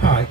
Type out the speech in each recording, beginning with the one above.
Hi.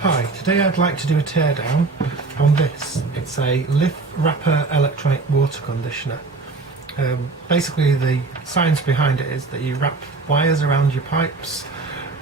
Hi, today I'd like to do a teardown on this. It's a Liff Wrappa electronic water conditioner. Basically the science behind it is that you wrap wires around your pipes.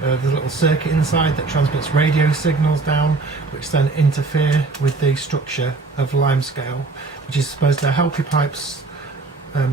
There's a little circuit inside that transmits radio signals down, which then interfere with the structure of limescale, which is supposed to help your pipes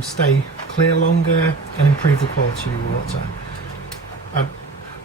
stay clear longer and improve the quality of your water. I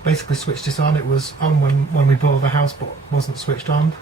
basically switched this on. It was on when we bought the house, but wasn't switched on.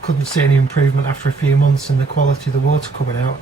Couldn't see any improvement after a few months in the quality of the water coming out,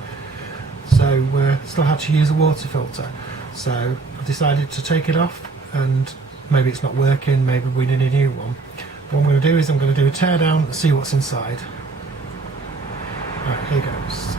so still had to use a water filter. So I decided to take it off, and maybe it's not working, maybe we need a new one. What I'm going to do is I'm going to do a tear down and see what's inside. Right, here goes.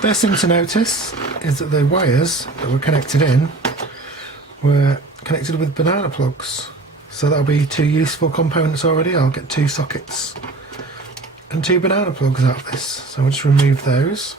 First thing to notice is that the wires that were connected in were connected with banana plugs. So that'll be two useful components already. I'll get two sockets and two banana plugs out of this. So I'll just remove those.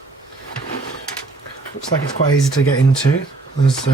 Looks like it's quite easy to get into. There's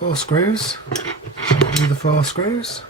4 screws. Do the 4 screws.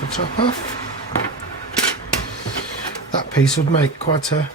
The top off. That piece would make quite a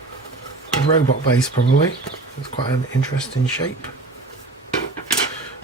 robot base probably. It's quite an interesting shape.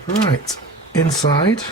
Right, inside,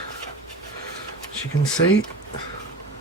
as you can see,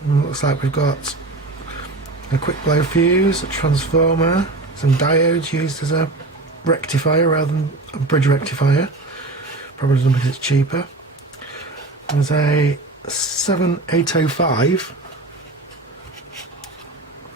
looks like we've got a quick blow fuse, a transformer, some diodes used as a rectifier rather than a bridge rectifier, probably because it's cheaper. There's a 7805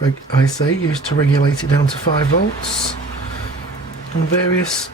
IC used to regulate it down to 5 volts, and various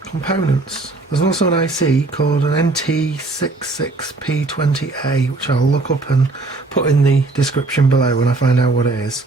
components. There's also an IC called an NT66P20A, which I'll look up and put in the description below when I find out what it is.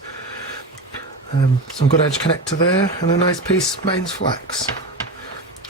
Some good edge connector there, and a nice piece of mains flex.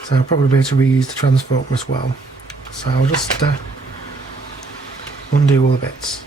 So I'll probably be able to reuse the transformer as well. So I'll just undo all the bits.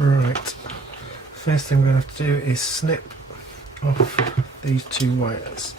Right, first thing we're going to have to do is snip off these 2 wires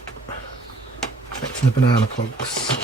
connecting the banana plugs.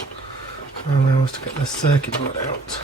Allow us to get the circuit board out.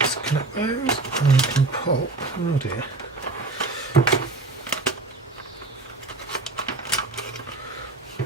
Disconnect those and we can pop, oh dear,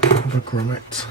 have a grommet.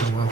Oh well.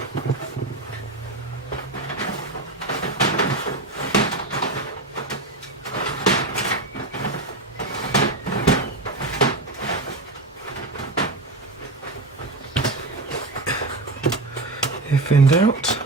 If in doubt,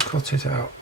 cut it out.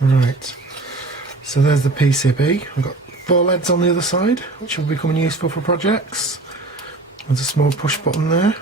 Right, so there's the PCB. We've got 4 LEDs on the other side, which will become useful for projects. There's a small push button there.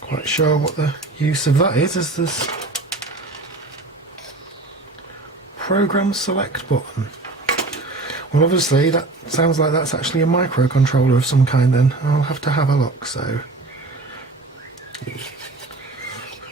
Quite sure what the use of that is, as this program select button. Well, obviously that sounds like that's actually a microcontroller of some kind then. I'll have to have a look. So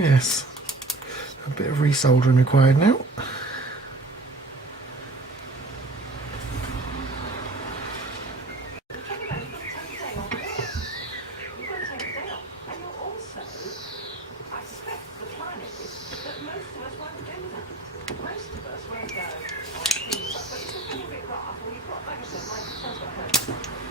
Yes, a bit of resoldering required now.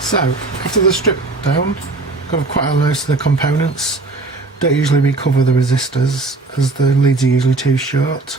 So, after the strip down, got quite a most of the components. Don't usually recover the resistors as the leads are usually too short.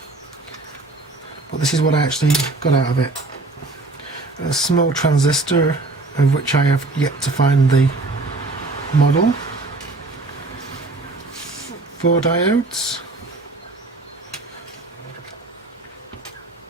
But this is what I actually got out of it. A small transistor, of which I have yet to find the model. 4 diodes.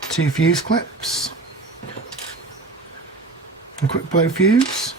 2 fuse clips. A quick blow fuse.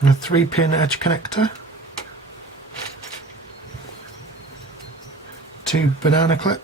And a 3-pin edge connector. 2 banana clip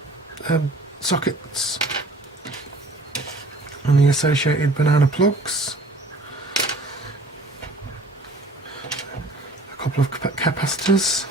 sockets. And the associated banana plugs. A couple of capacitors.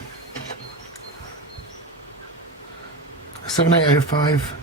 A 7805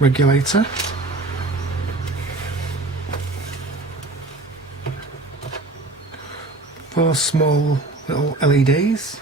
regulator. 4 small little LEDs,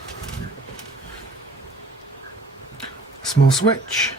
a small switch,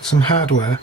some hardware,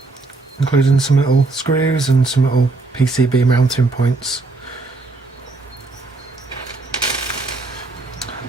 including some little screws and some little PCB mounting points.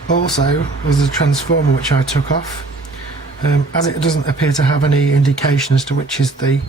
Also, there's a transformer which I took off, as it doesn't appear to have any indication as to which is the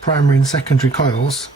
primary and secondary coils.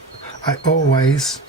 I always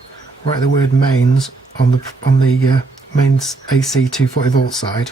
write the word mains on the mains AC 240 volt side,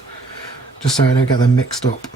just so I don't get them mixed up.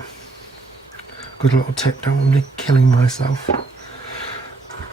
Good little tip, don't want me killing myself.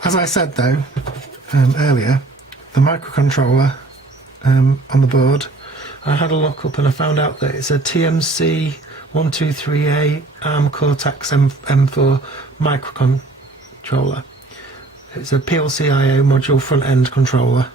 As I said though earlier, the microcontroller on the board, I had a look up and I found out that it's a TMC 123A ARM Cortex M4 microcontroller. It's a PLC-IO module front-end controller,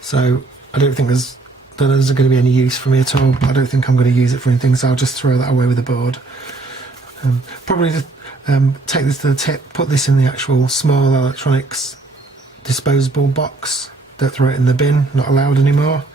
so I don't think there's going to be any use for me at all. I don't think I'm going to use it for anything, so I'll just throw that away with the board. Probably just take this to the tip, put this in the actual small electronics disposable box. Don't throw it in the bin, not allowed anymore.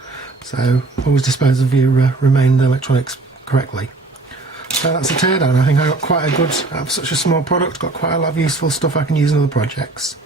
So always dispose of your remaining electronics correctly. So that's a teardown. I think I got quite a good, out of such a small product, got quite a lot of useful stuff I can use in other projects.